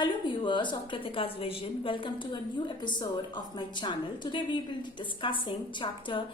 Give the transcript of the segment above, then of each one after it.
Hello viewers of Kritika's Vision, welcome to a new episode of my channel. Today we will be discussing chapter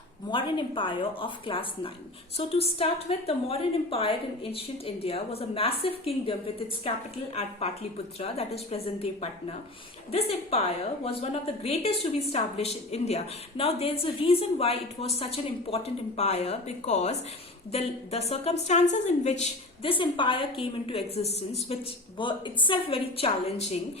Mauryan Empire of class 9. So to start with, the Mauryan Empire in ancient India was a massive kingdom with its capital at Patliputra, that is present-day Patna. This empire was one of the greatest to be established in India. Now there's a reason why it was such an important empire, because the circumstances in which this empire came into existence, which were itself very challenging,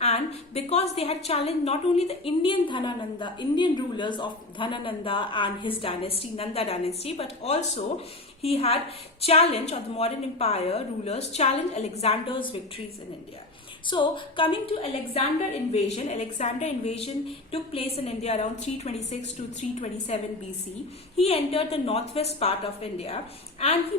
and because they had challenged not only the Indian rulers of Dhanananda and his dynasty, Nanda dynasty, but also he had challenged, or the Mauryan Empire rulers challenged Alexander's victories in India. So coming to Alexander invasion took place in India around 326 to 327 BC. He entered the northwest part of India and he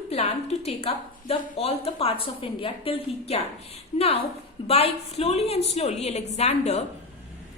planned to take up all the parts of India till he can. Now, by slowly Alexander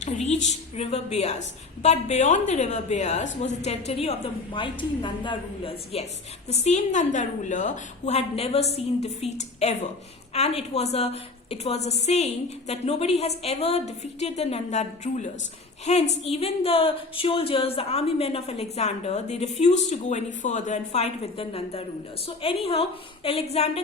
reached river Beas, but beyond the river Beas was the territory of the mighty Nanda rulers. Yes, the same Nanda ruler who had never seen defeat ever, and it was a saying that nobody has ever defeated the Nanda rulers. Hence, even the soldiers, the army men of Alexander, they refused to go any further and fight with the Nanda rulers. So anyhow, Alexander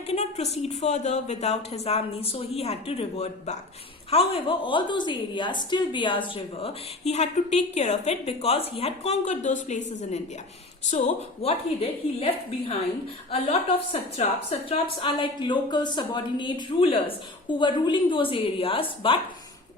cannot proceed further without his army, so he had to revert back. However, all those areas, still Beas River, he had to take care of it because he had conquered those places in India. So what he did, he left behind a lot of satraps. Satraps are like local subordinate rulers who were ruling those areas, but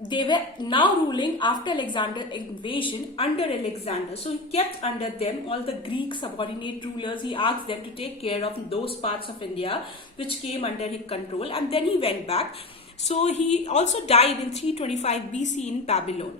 they were now ruling after Alexander's invasion under Alexander. So he kept under them all the Greek subordinate rulers. He asked them to take care of those parts of India which came under his control, and then he went back. So he also died in 325 BC in Babylon.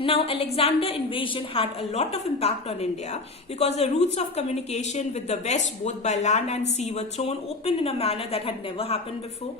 Now, Alexander invasion had a lot of impact on India because the routes of communication with the west, both by land and sea, were thrown open in a manner that had never happened before.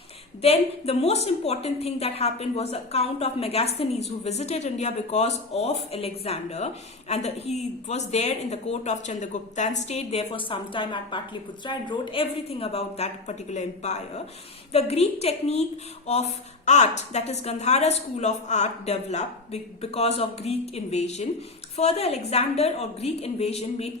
Then the most important thing that happened was the account of Megasthenes, who visited India because of Alexander, and he was there in the court of Chandragupta and stayed there for some time at Patliputra and wrote everything about that particular empire. The Greek technique of art, that is Gandhara school of art, developed because of Greek invasion. Further, Alexander or Greek invasion made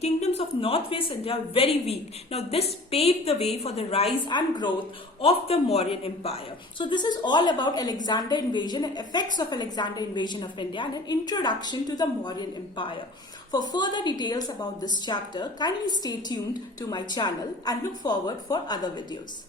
kingdoms of northwest India very weak. Now this paved the way for the rise and growth of the Mauryan Empire. So this is all about Alexander invasion and effects of Alexander invasion of India and an introduction to the Mauryan Empire. For further details about this chapter, kindly stay tuned to my channel and look forward for other videos.